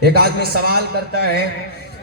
ایک آدمی سوال کرتا ہے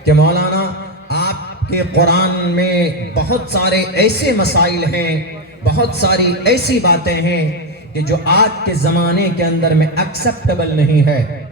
کہ مولانا آپ کے قرآن میں بہت سارے ایسے مسائل ہیں، بہت ساری ایسی باتیں ہیں کہ جو آج کے زمانے کے اندر میں ایکسیپٹیبل نہیں ہے،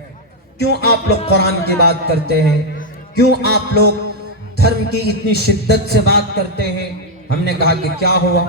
کیوں آپ لوگ قرآن کی بات کرتے ہیں؟ کیوں آپ لوگ دھرم کی اتنی شدت سے بات کرتے ہیں؟ ہم نے کہا کہ کیا ہوا؟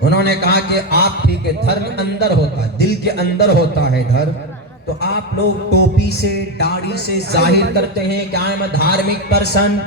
انہوں نے کہا کہ آپ ہی کے دھرم اندر ہوتا ہے، دل کے اندر ہوتا ہے دھرم، تو آپ لوگ ٹوپی سے داڑھی سے ظاہر کرتے ہیں کہ آئی ایم اے دھارمک پرسن،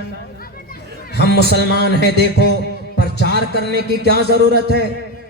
ہم مسلمان ہیں، دیکھو پرچار کرنے کی کیا ضرورت ہے؟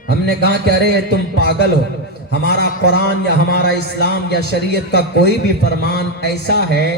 ہم نے کہا کہ ارے تم پاگل ہو، ہمارا قرآن یا ہمارا اسلام یا شریعت کا کوئی بھی فرمان ایسا ہے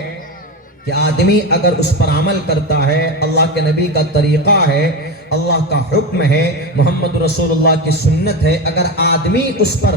کہ آدمی اگر اس پر عمل کرتا ہے، اللہ کے نبی کا طریقہ ہے، اللہ کا حکم ہے، محمد رسول اللہ کی سنت ہے، اگر آدمی اس پر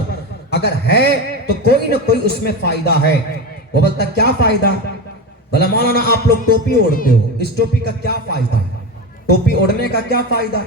اگر ہے تو کوئی نہ کوئی اس میں فائدہ ہے۔ وہ بولتا کیا فائدہ؟ بھلا مولانا آپ لوگ ٹوپی اوڑھتے ہو، اس ٹوپی کا کیا فائدہ ہے؟ ٹوپی اوڑھنے کا کیا فائدہ؟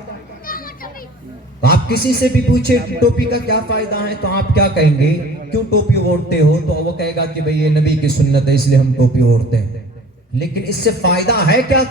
آپ کسی سے بھی پوچھے ٹوپی کا کیا فائدہ ہے تو آپ کیا کہیں گے؟ کیوں ٹوپی اوڑھتے ہو؟ تو وہ کہے گا کہ بھئی یہ نبی کی سنت ہے اس لیے ہم ٹوپی اوڑھتے ہیں۔ لیکن اس سے فائدہ ہے کیا؟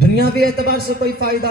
دنیاوی اعتبار سے کوئی فائدہ؟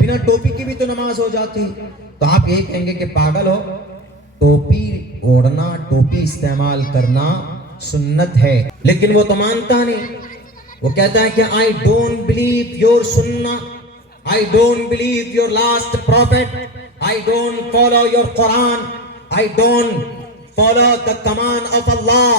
بنا ٹوپی کی بھی تو نماز ہو جاتی۔ تو آپ یہی کہیں گے کہ پاگل ہو، ٹوپی اوڑھنا، ٹوپی استعمال کرنا سنت ہے، لیکن وہ تو مانتا نہیں۔ وہ کہتا ہے کہ I don't believe your sunnah, I don't believe your last prophet, I don't follow your Quran, I don't follow the command of Allah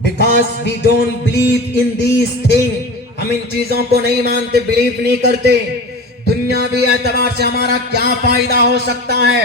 because we don't believe in these things۔ ہم ان چیزوں کو نہیں مانتے، بلیو نہیں کرتے۔ دنیاوی اعتبار سے ہمارا کیا فائدہ ہو سکتا ہے؟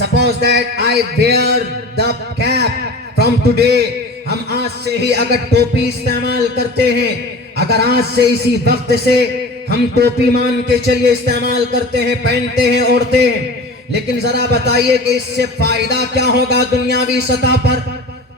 Suppose that I wear the cap from today، ہم آج سے ہی اگر ٹوپی استعمال کرتے ہیں، اگر آج سے اسی وقت سے ہم ٹوپی مان کے چلیے استعمال کرتے ہیں، پہنتے ہیں، اوڑھتے ہیں، لیکن ذرا بتائیے کہ اس سے فائدہ کیا ہوگا دنیاوی سطح پر؟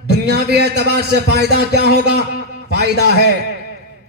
دنیاوی اعتبار سے فائدہ کیا ہوگا؟ فائدہ ہے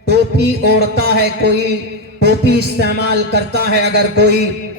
ٹوپی اوڑھتا ہے کوئی، ٹوپی استعمال کرتا ہے اگر کوئی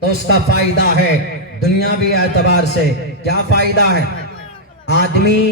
تو اس کا فائدہ ہے۔ دنیاوی اعتبار سے کیا فائدہ ہے؟ آدمی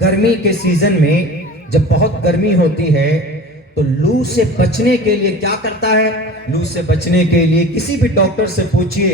گرمی کے سیزن میں جب بہت گرمی ہوتی ہے تو لو سے بچنے کے لیے کیا کرتا ہے؟ لو سے بچنے کے لیے کسی بھی ڈاکٹر سے پوچھئے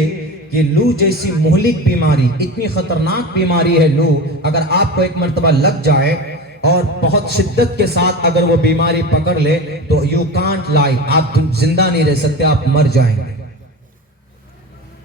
کہ لو جیسی مہلک بیماری، اتنی خطرناک بیماری ہے لو، اگر آپ کو ایک مرتبہ لگ جائے اور بہت شدت کے ساتھ اگر وہ بیماری پکڑ لے تو you can't live، آپ زندہ نہیں رہ سکتے، آپ مر جائیں گے۔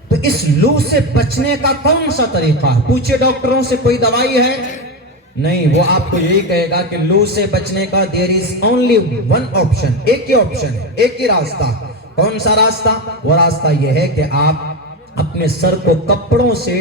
تو اس لو سے بچنے کا کون سا طریقہ ہے؟ پوچھئے ڈاکٹروں سے، کوئی دوائی ہے؟ نہیں، وہ آپ کو یہی کہے گا کہ لو سے بچنے کا there is only one option، ایک ہی آپشن ہے، ایک ہی راستہ۔ کون سا راستہ؟ وہ راستہ یہ ہے کہ آپ اپنے سر کو کپڑوں سے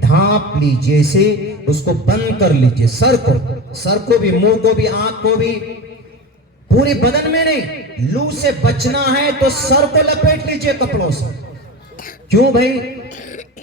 ڈھانپ لیجئے، سے اس کو بند کر لیجئے، سر کو بھی، منہ کو بھی، آنکھ کو بھی، پوری بدن میں نہیں۔ لو سے بچنا ہے تو سر کو لپیٹ لیجئے کپڑوں سے۔ کیوں بھائی؟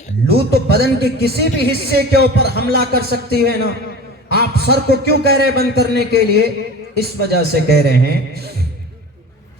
لو تو بدن کے کسی بھی حصے کے اوپر حملہ کر سکتی ہے نا، آپ سر کو کیوں کہہ رہے بند کرنے کے لیے؟ اس وجہ سے کہہ رہے ہیں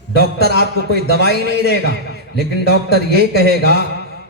ڈاکٹر آپ کو کوئی دوائی نہیں دے گا، لیکن ڈاکٹر یہ کہے گا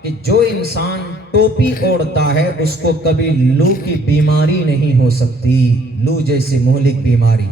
کہ جو انسان ٹوپی اوڑھتا ہے اس کو کبھی لو کی بیماری نہیں ہو سکتی، لو جیسی مہلک بیماری۔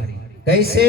کیسے؟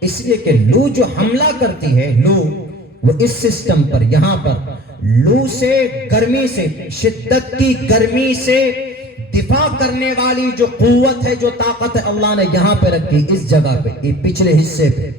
اس لیے کہ لو جو حملہ کرتی ہے، لو وہ اس سسٹم پر، یہاں پر لو سے، گرمی سے، شدت کی گرمی سے دفاع کرنے والی جو قوت ہے، جو طاقت ہے، اللہ نے یہاں پہ رکھی، اس جگہ پہ، یہ پچھلے حصے پہ۔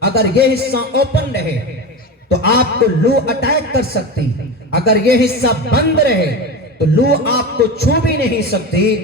اگر یہ حصہ اوپن رہے تو آپ کو لو اٹیک کر سکتی، اگر یہ حصہ بند رہے تو لو آپ کو چھو بھی نہیں سکتی۔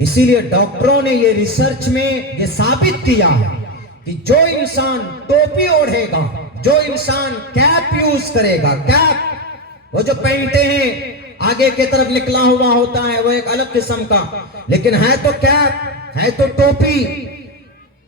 اسی لیے ڈاکٹروں نے یہ ریسرچ میں یہ ثابت کیا ہے کہ جو انسان ٹوپی اوڑھے گا، جو انسان کیپ یوز کرے گا، کیپ وہ جو پہنتے ہیں آگے کی طرف نکلا ہوا ہوتا ہے، وہ ایک الگ قسم کا، لیکن ہے تو کیپ، ہے تو ٹوپی،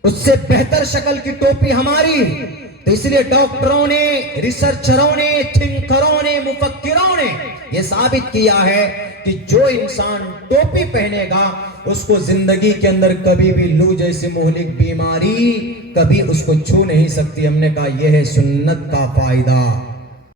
اس سے بہتر شکل کی ٹوپی ہماری۔ تو اس لیے ڈاکٹروں نے، ریسرچروں نے، تھنکروں نے، مفکروں نے یہ ثابت کیا ہے کہ جو انسان ٹوپی پہنے گا اس کو زندگی کے اندر کبھی بھی لو جیسی مہلک بیماری کبھی اس کو چھو نہیں سکتی۔ ہم نے کہا یہ ہے سنت کا فائدہ۔